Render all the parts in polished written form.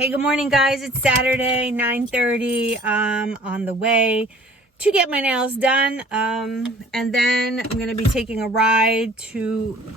Hey, good morning, guys. It's Saturday, 9:30. On the way to get my nails done. And then I'm going to be taking a ride to,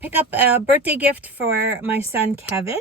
pick up a birthday gift for my son, Kevin.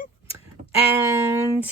And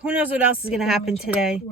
who knows what else is going to happen today.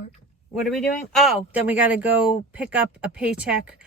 What are we doing? Oh, then we got to go pick up a paycheck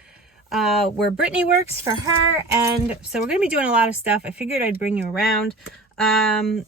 where Brittany works for her. And so we're going to be doing a lot of stuff. I figured I'd bring you around.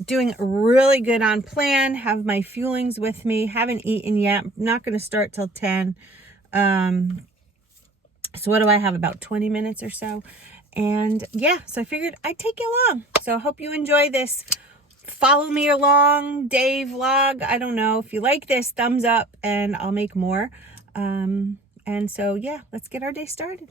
Doing really good on plan, have my fuelings with me, haven't eaten yet. I'm not going to start till 10. So what do I have, about 20 minutes or so? And yeah, so I figured I'd take you along. So I hope you enjoy this follow me along day vlog. I don't know, if you like this, thumbs up and I'll make more. And so yeah, let's get our day started.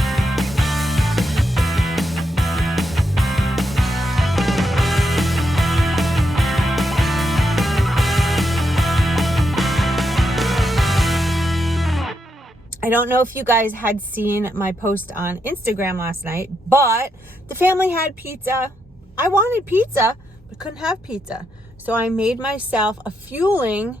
I don't know if you guys had seen my post on Instagram last night, but the family had pizza. I wanted pizza, but couldn't have pizza. So I made myself a fueling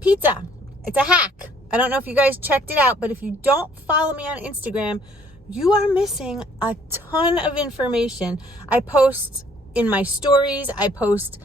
pizza. It's a hack. I don't know if you guys checked it out, but if you don't follow me on Instagram, you are missing a ton of information. I post in my stories. I post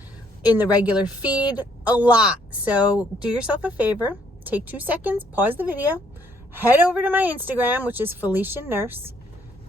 in the regular feed a lot. So do yourself a favor. Take 2 seconds, pause the video. Head over to my Instagram, which is Felician Nurse,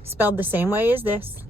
spelled the same way as this,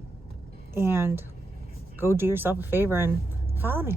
and go do yourself a favor and follow me.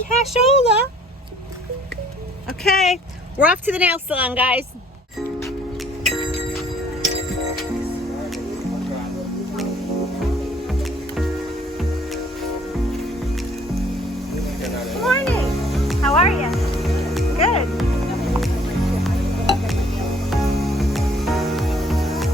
Cashola. Okay, we're off to the nail salon, guys. How are you? Good.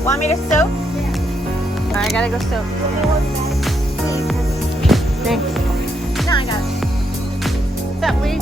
Want me to soap? All right, I gotta go soap. Thanks. No, I got it. What's up, Lee?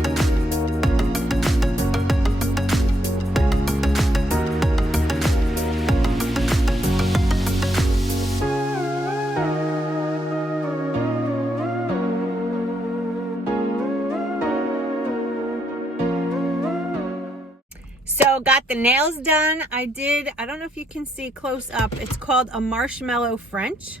So got the nails done. I don't know if you can see close up. It's called a marshmallow French.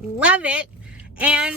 Love it. And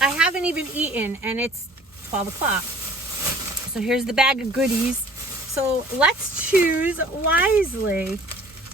I haven't even eaten and it's 12 o'clock. So here's the bag of goodies. So let's choose wisely.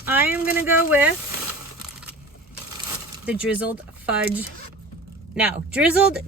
I am gonna go with the drizzled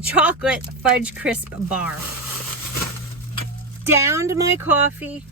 chocolate fudge crisp bar. Downed my coffee.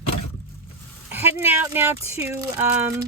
Heading out now to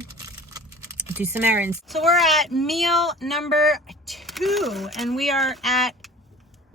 do some errands. So we're at meal number 2 and we are at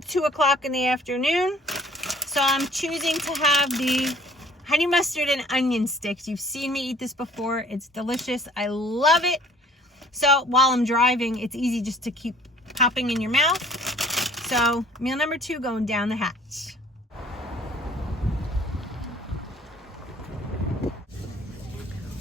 2 o'clock in the afternoon. So I'm choosing to have the honey mustard and onion sticks. You've seen me eat this before. It's delicious. I love it. So while I'm driving, it's easy just to keep popping in your mouth. So meal number 2 going down the hatch.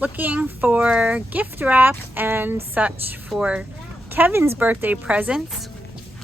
Looking for gift wrap and such for Kevin's birthday presents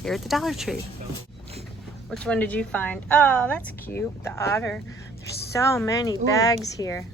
here at the Dollar Tree. Which one did you find? Oh, that's cute, the otter. There's so many bags here.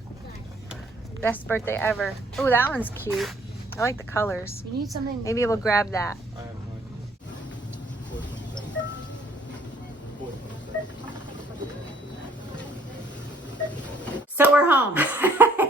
Best birthday ever. Oh, that one's cute. I like the colors. You need something. Maybe we'll grab that. So we're home.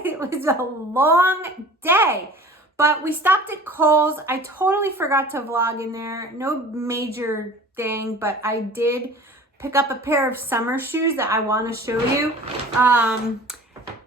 It was a long day, but we stopped at Kohl's. I totally forgot to vlog in there. No major thing, but I did pick up a pair of summer shoes that I want to show you.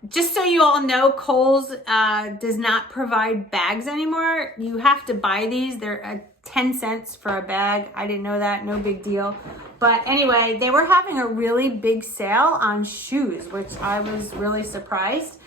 Just so you all know, Kohl's does not provide bags anymore. You have to buy these. They're 10 cents for a bag. I didn't know that, no big deal. But anyway, they were having a really big sale on shoes, which I was really surprised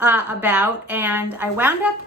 about. And I wound up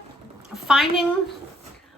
finding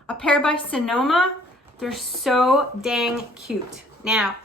a pair by Sonoma. They're so dang cute. Now,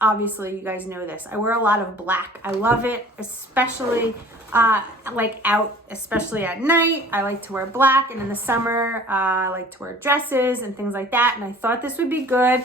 obviously you guys know this, I wear a lot of black. I love it, especially like out, especially at night. I like to wear black, and in the summer I like to wear dresses and things like that. And I thought this would be good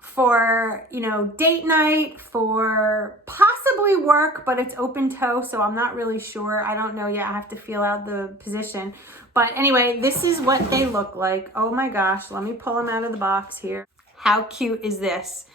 for, you know, date night, for possibly work, but it's open toe, so I'm not really sure. I don't know yet. I have to feel out the position. But anyway, this is what they look like. Oh my gosh, let me pull them out of the box here. How cute is this?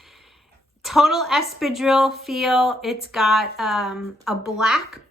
Total espadrille feel. It's got a black,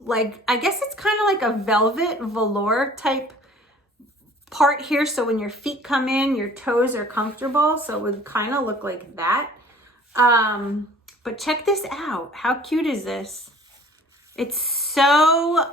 like, I guess it's kind of like a velvet velour type part here. So when your feet come in, your toes are comfortable. So it would kind of look like that. But check this out. How cute is this? It's so,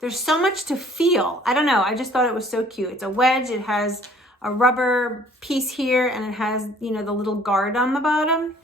there's so much to feel. I don't know. I just thought it was so cute. It's a wedge. It has a rubber piece here, and it has, you know, the little guard on the bottom.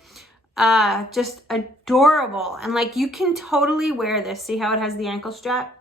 Just adorable. And like, you can totally wear this. See how it has the ankle strap?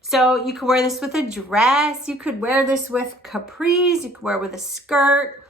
So you could wear this with a dress. You could wear this with capris. You could wear it with a skirt,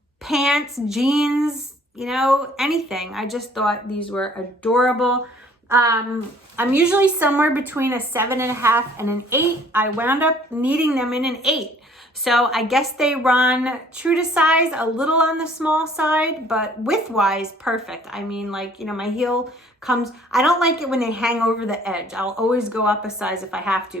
pants, jeans, you know, anything. I just thought these were adorable. I'm usually somewhere between a 7.5 and an 8. I wound up needing them in an 8. So I guess they run true to size, a little on the small side, but width-wise, perfect. I mean, like, you know, my heel comes, I don't like it when they hang over the edge. I'll always go up a size if I have to,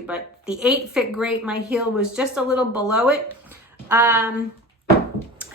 but the 8 fit great. My heel was just a little below it. And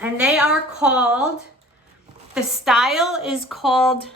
they are called, the style is called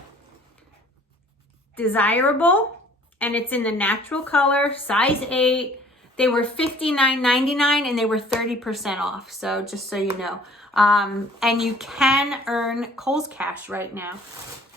Desirable, and it's in the natural color, size 8. They were $59.99 and they were 30% off. So just so you know. And you can earn Kohl's cash right now.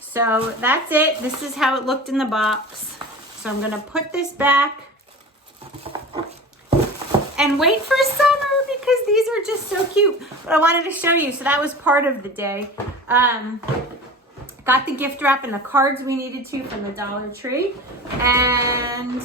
So that's it. This is how it looked in the box. So I'm gonna put this back and wait for summer because these are just so cute. But I wanted to show you. So that was part of the day. Got the gift wrap and the cards we needed to from the Dollar Tree. And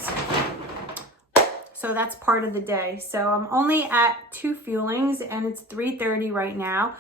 so that's part of the day. So I'm only at 2 fuelings and it's 3:30 right now.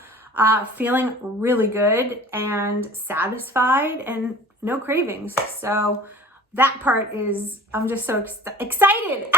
Feeling really good and satisfied and no cravings. So that part is, I'm just so excited.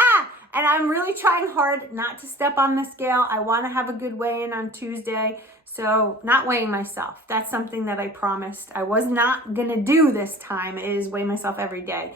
And I'm really trying hard not to step on the scale. I want to have a good weigh-in on Tuesday. So not weighing myself. That's something that I promised I was not going to do this time, is weigh myself every day.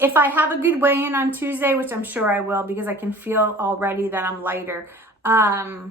If I have a good weigh-in on Tuesday, which I'm sure I will because I can feel already that I'm lighter, I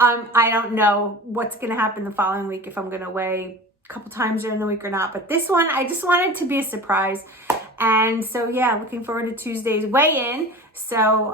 don't know what's going to happen the following week, if I'm going to weigh a couple times during the week or not. But this one, I just wanted to be a surprise. And so, yeah, looking forward to Tuesday's weigh-in. So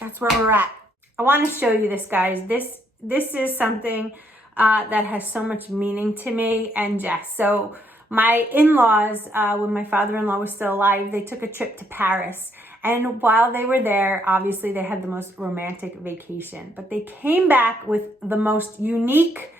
that's where we're at. I want to show you this, guys. This is something that has so much meaning to me and Jess. So my in-laws, when my father-in-law was still alive, they took a trip to Paris. And while they were there, obviously they had the most romantic vacation. But they came back with the most unique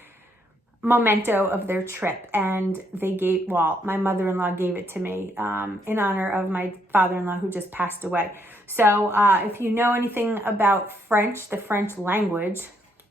memento of their trip. And they gave, well, my mother-in-law gave it to me in honor of my father-in-law who just passed away. So if you know anything about French, the French language,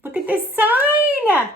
look at this sign.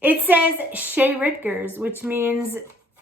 It says Chez Ritgers, which means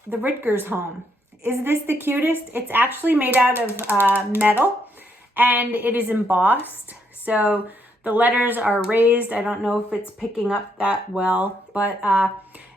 the Ritgers home. Is this the cutest? It's actually made out of metal and it is embossed. So the letters are raised. I don't know if it's picking up that well, but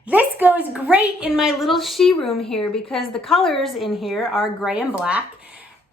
this goes great in my little she room here because the colors in here are gray and black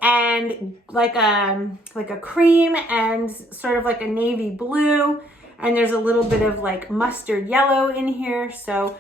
and like a cream and sort of like a navy blue. And there's a little bit of like mustard yellow in here. So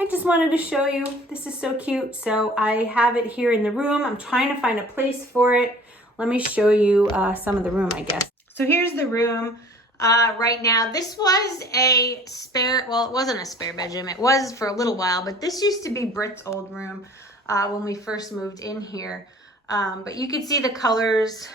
I just wanted to show you. This is so cute. So I have it here in the room. I'm trying to find a place for it. Let me show you some of the room, I guess. So here's the room right now. This was a spare, well, it wasn't a spare bedroom. It was for a little while, but this used to be Britt's old room when we first moved in here. But you can see the colors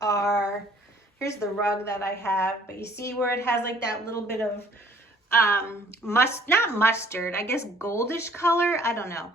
are Here's the rug that I have, but you see where it has like that little bit of not mustard, I guess goldish color, I don't know.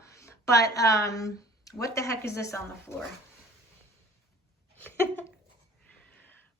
But what the heck is this on the floor?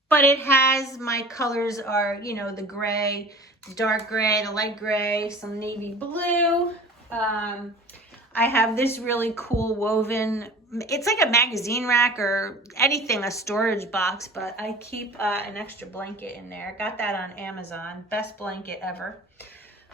But it has, my colors are, you know, the gray, the dark gray, the light gray, some navy blue. I have this really cool woven, it's like a magazine rack or anything, a storage box, but I keep an extra blanket in there. Got that on Amazon, best blanket ever.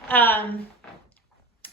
And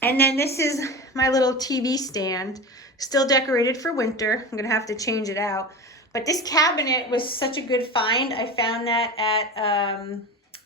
then this is my little TV stand, still decorated for winter. I'm gonna have to change it out. But this cabinet was such a good find. I found that at,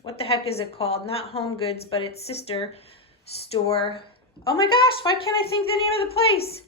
what the heck is it called? Not Home Goods, but its sister store. Oh my gosh, why can't I think the name of the place?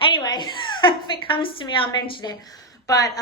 Anyway, if it comes to me, I'll mention it. But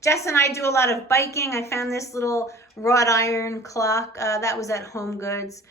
Jess and I do a lot of biking. I found this little wrought iron clock. That was at Home Goods.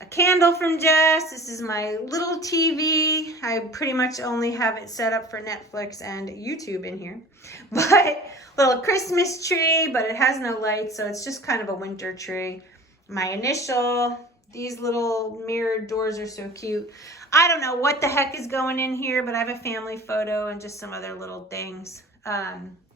A candle from Jess. This is my little TV. I pretty much only have it set up for Netflix and YouTube in here. But little Christmas tree, but it has no lights, so it's just kind of a winter tree. My initial. These little mirrored doors are so cute. I don't know what the heck is going in here, but I have a family photo and just some other little things.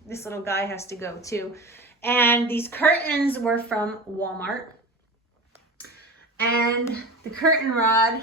This little guy has to go too. And these curtains were from Walmart. And the curtain rod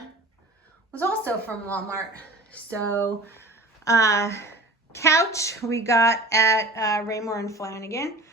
was also from Walmart. So, couch we got at Raymore and Flanagan.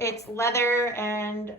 It's leather and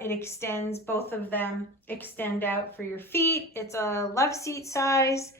it extends, both of them extend out for your feet. It's a love seat size.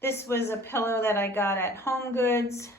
This was a pillow that I got at Home Goods.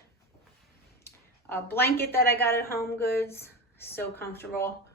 A blanket that I got at Home Goods. So comfortable.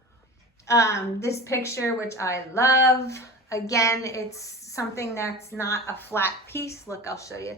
This picture, which I love. Again, it's something that's not a flat piece. Look, I'll show you.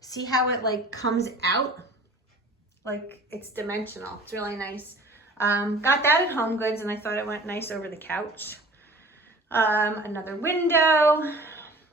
See how it like comes out? Like it's dimensional. It's really nice. Got that at Home Goods and I thought it went nice over the couch. Another window.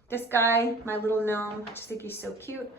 This guy, my little gnome, I just think he's so cute.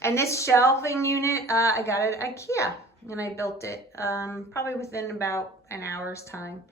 And this shelving unit, I got it at IKEA and I built it probably within about an hour's time.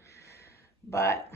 But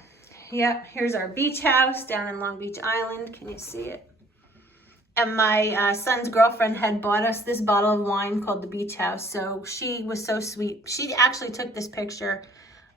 yeah, here's our beach house down in Long Beach Island. Can you see it? And my son's girlfriend had bought us this bottle of wine called the Beach House. So she was so sweet. She actually took this picture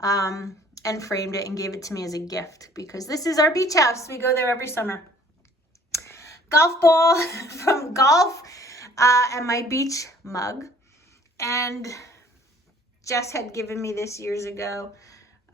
and framed it and gave it to me as a gift because this is our beach house. We go there every summer. Golf ball from golf and my beach mug. And Jess had given me this years ago.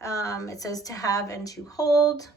It says to have and to hold.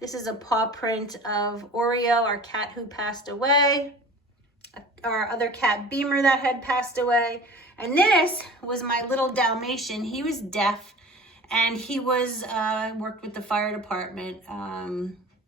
This is a paw print of Oreo, our cat who passed away. Our other cat, Beamer, that had passed away. And this was my little Dalmatian. He was deaf and he was worked with the fire department.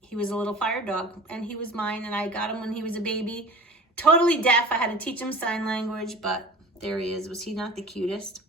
He was a little fire dog and he was mine and I got him when he was a baby. Totally deaf. I had to teach him sign language, but there he is. Was he not the cutest?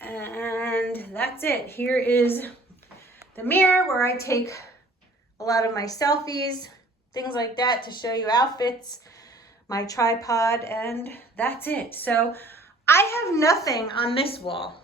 And that's it. Here is the mirror where I take a lot of my selfies, things like that to show you outfits, my tripod, and that's it. So I have nothing on this wall.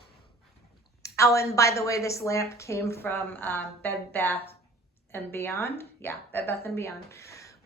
Oh, and by the way, this lamp came from Bed Bath & Beyond. Yeah, Bed Bath & Beyond.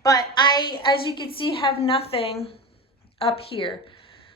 But I, as you can see, have nothing up here.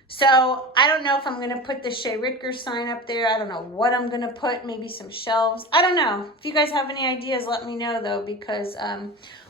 So I don't know if I'm going to put the Shea Ritger sign up there. I don't know what I'm going to put. Maybe some shelves. I don't know. If you guys have any ideas, let me know though, because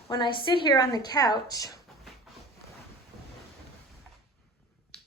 when I sit here on the couch,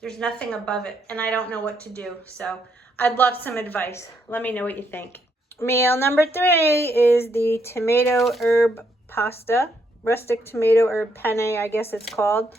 there's nothing above it and I don't know what to do. So I'd love some advice. Let me know what you think. Meal number 3 is the tomato herb pasta. Rustic tomato herb penne, I guess it's called.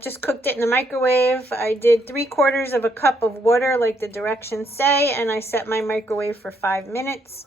Just cooked it in the microwave. I did 3/4 cup of water like the directions say, and I set my microwave for 5 minutes.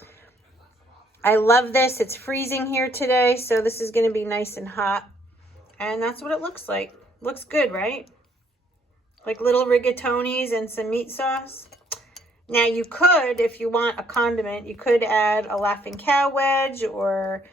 I love this. It's freezing here today, so this is going to be nice and hot. And that's what it looks like. Looks good, right? Like little rigatonis and some meat sauce. Now you could, if you want a condiment, you could add a Laughing Cow wedge or,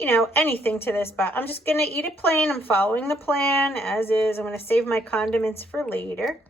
you know, anything to this, but I'm just going to eat it plain. I'm following the plan as is. I'm going to save my condiments for later.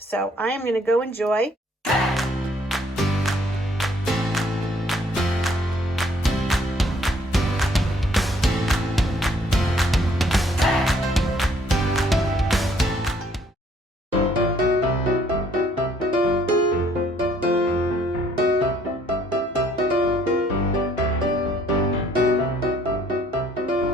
So I am going to go enjoy.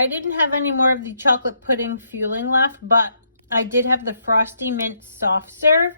I didn't have any more of the chocolate pudding fueling left, but I did have the Frosty Mint soft serve.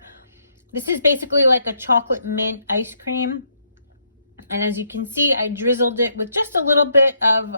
This is basically like a chocolate mint ice cream. And as you can see, I drizzled it with just a little bit of,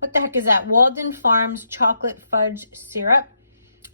what the heck is that? Walden Farms chocolate fudge syrup.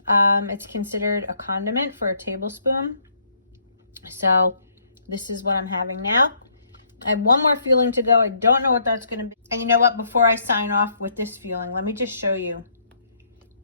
It's considered a condiment for a tablespoon. So this is what I'm having now. I have one more fueling to go. I don't know what that's going to be. And you know what? Before I sign off with this fueling, let me just show you.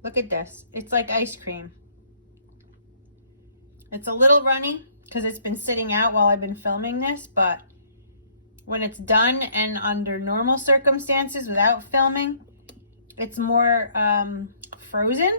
Look at this. It's like ice cream. It's a little runny because it's been sitting out while I've been filming this, but when it's done and under normal circumstances without filming, it's more frozen.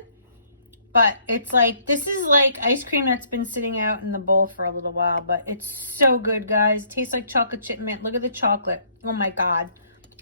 But it's like, this is like ice cream that's been sitting out in the bowl for a little while, but it's so good, guys. Tastes like chocolate chip mint. Look at the chocolate. Oh my God.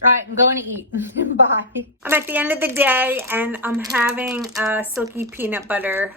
All right, I'm going to eat. Bye. I'm at the end of the day and I'm having a silky peanut butter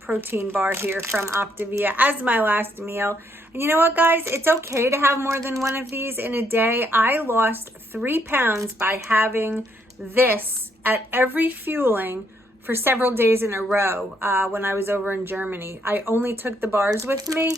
protein bar here from Optavia as my last meal. And you know what, guys? It's okay to have more than one of these in a day. I lost 3 pounds by having this at every fueling for several days in a row when I was over in Germany. I only took the bars with me,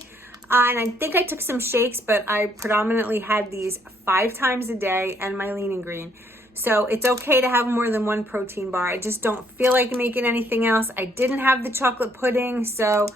and I think I took some shakes, but I predominantly had these 5 times a day and my lean and green. So it's okay to have more than one protein bar. I just don't feel like making anything else. I didn't have the chocolate pudding, so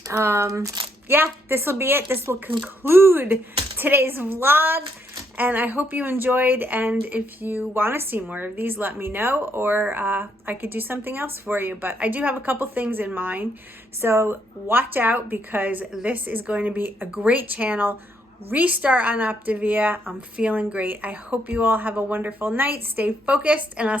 yeah, this will be it. This will conclude today's vlog. And I hope you enjoyed, and if you want to see more of these, let me know, or I could do something else for you. But I do have a couple things in mind, so watch out because this is going to be a great channel. Restart on Optavia. I'm feeling great. I hope you all have a wonderful night. Stay focused, and I'll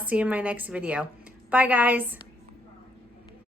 see you in my next video. Bye, guys.